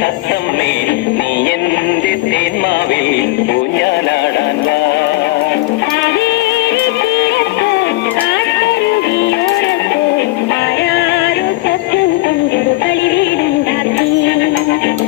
തത്തമ്മേ നീ എന്റെ തേന്മാവിൽ ഊഞ്ഞാലാടാൻ വാ.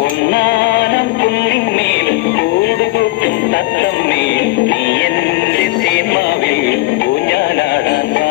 ഒന്നാനം കുന്നിന്മേൽ കൂടുകൂട്ടും തത്തമ്മേ നീ എന്റെ തേന്മാവിൽ ഊഞ്ഞാലാടാൻ വാ.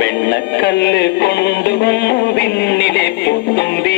വെണ്ണക്കല്ല് കൊണ്ടുവന്നു വിണ്ണിലെ പൂത്തുമ്പി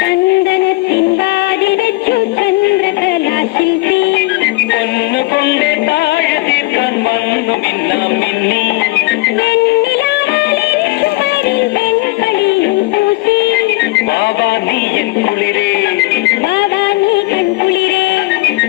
ചന്ദനത്തിൻ വാരി വെച്ചു ചന്ദ്രകലാശില്പി പൊന്നുകൊണ്ട് താഴെ തീർക്കാൻ വന്നു മിന്നാം മിന്നി വാവാ നീ എൻ കുളിരേ വാവാ നീ കൺകുളിരേ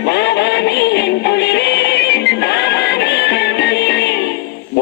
വാവാ നീ എൻ കുളിരേ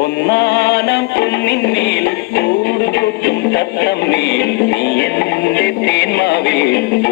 ഒന്നാനം കുന്നിന്മേൽ കൂടുകൂട്ടും തത്തമ്മേ നീ എന്റെ തേന്മാവിൽ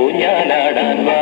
ഊഞ്ഞാലാടാൻ വാ.